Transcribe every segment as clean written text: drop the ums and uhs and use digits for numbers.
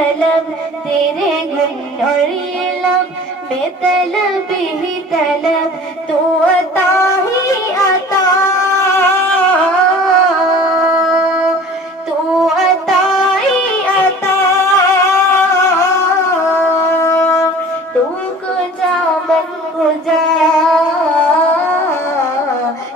तलब, तेरे गुण और ये लब में तलब ही तलब, तू अता ही अता, तू अता ही अता, तू कुजा मन कुजा,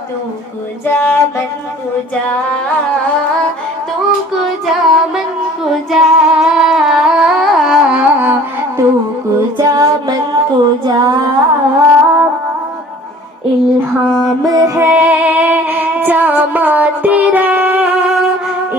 तू कुजा मन कुजा, तू कुजा मन कुजा, तू कुजा मन कुजा। इल्हाम है जामा तेरा,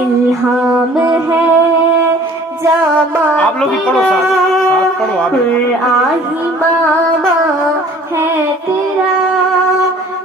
इल्हाम है जामा आप लोग भी पढ़ो, साथ पढ़ो आप। कुरआनी मामा है तेरा,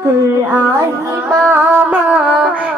कुरआनी मामा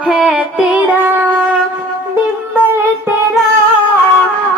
है तेरा, मिंबर तेरा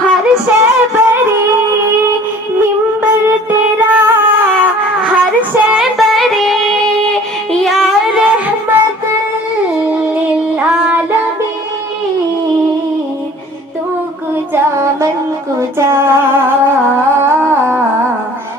हर शय बरी, मिंबर तेरा हर शय बरी, या रहमत लिल आलमीन, तू कुजा मन कुजा,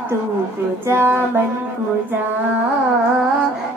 तू कुजा मन कुजा,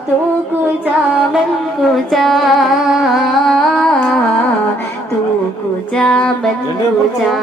तू कुजा मन कुजा, तू कुजा मन कुजा।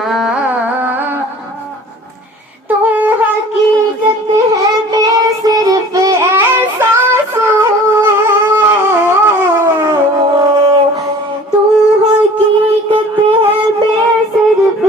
तू हकीकत है मैं सिर्फ एहसास हूँ, तू हकीकत है मैं सिर्फ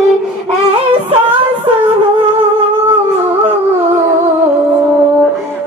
एहसास हूँ,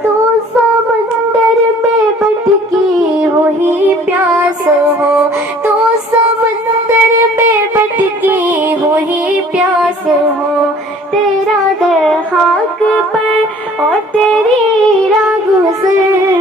तू समंदर में भटकी हुई प्यास हो, तू समंदर में भटकी हुई प्यास हो, तेरा दर खाक पर और तेरी राह गुज़र,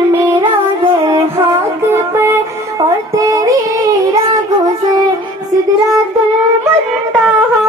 मेरा दर खाक पर और तेरी राह गुज़र, सिदरातुल मुंतहा,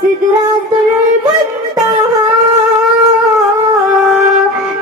सिदरातुल मुंतहा,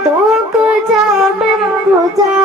तू कुजा मन कुजा,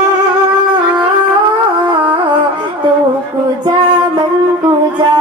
तू कुजा मन कुजा,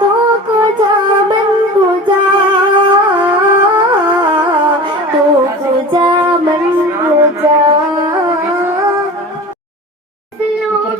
तू कुजा मन कुजा, तू कुजा मन कुजा।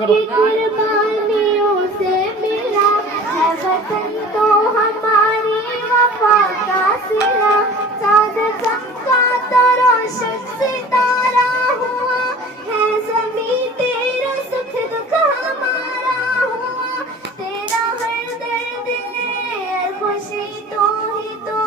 की कुर्बानियों से मिला है वतन तो हमारी वफा का सिला, चाँद चमका तो रोशन सितारा हुआ, है ज़मीं तेरा सुख दुख हमारा हुआ, तेरा हर दर्द है खुशी तो ही तो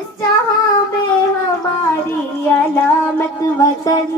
इस जहां में हमारी अलामत वतन,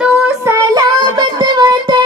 तू सलामत वतन,